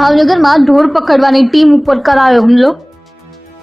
ભાવનગરમાં ઢોર પકડવાની ટીમ ઉપર કરાયો હુમલો।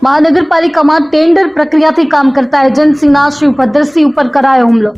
મહાનગરપાલિકામાં ટેન્ડર પ્રક્રિયાથી કામ કરતા એજન્સીના શ્રી ભદ્રસિંહ ઉપર કરાયો હુમલો।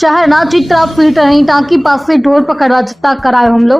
શહેરના ચિત્રા ફિલ્ટરની ટાંકી પાસે ઢોર પકડવા જતા કરાયો હુમલો।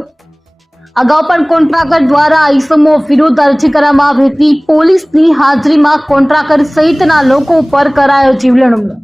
અગાઉ પણ કોન્ટ્રાક્ટર દ્વારા ઈસમો વિરુદ્ધ અરજી કરવામાં આવી હતી। પોલીસની હાજરીમાં કોન્ટ્રાક્ટર સહિતના લોકો ઉપર કરાયો જીવલેણ હુમલો।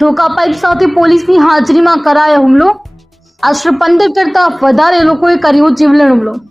ધોકા પાઇપ સાથે પોલીસની હાજરીમાં કરાયો હુમલો। આશરે 15 કરતા વધારે લોકોએ કર્યો જીવલેણ હુમલો।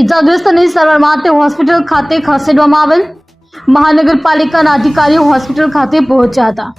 ઇજાગ્રસ્તને સારવાર માટે હોસ્પિટલ ખાતે ખસેડવામાં આવેલ। મહાનગરપાલિકાના અધિકારીઓ હોસ્પિટલ ખાતે પહોંચ્યા હતા।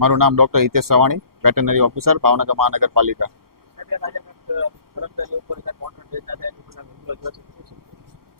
મારું નામ doctor Hitesh Savani, veterinary officer, Bhavnagar મહાનગરપાલિકા।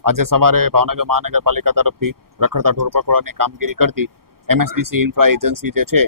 આજે સવારે ભાવનગર મહાનગરપાલિકા તરફથી રખડતા ઢોર પકડવાની કામગીરી કરતી MSDC ઇન્ફ્રા એજન્સી જે છે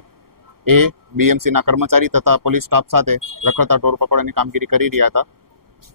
એ BMCના કર્મચારી તથા પોલીસ સ્ટાફ સાથે રખડતા ઢોર પકડવાની કામગીરી કરી રહ્યા હતા।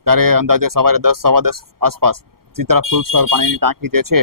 ત્યારે અંદાજે સવારે 10 સવા 10 આસપાસ ચિત્રા ફૂલ સ્તર પાણીની ટાંકી જે છે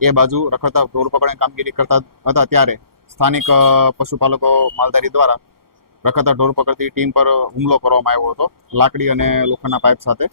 એ બાજુ રખડતા ઢોર પકડવાની કામગીરી કરતા હતા। ત્યારે સ્થાનિક પશુપાલકો માલધારી દ્વારા રખડતા ઢોર પકડતી ટીમ પર હુમલો કરવામાં આવ્યો હતો લાકડી અને લોખંડના પાઇપ સાથે,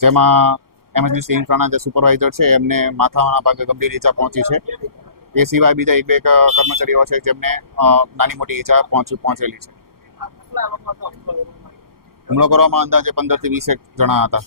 જેમાં MSDC ઇન્ફ્રાના જે સુપરવાઇઝર છે એમને માથાના ભાગે ગંભીર ઈજા પહોંચી છે। એ સિવાય બીજા એક બે કર્મચારીઓ છે જેમને નાની મોટી ઈજા પહોંચેલી છે। હુમલો કરવામાં અંદાજે 15 થી 20 જણા હતા।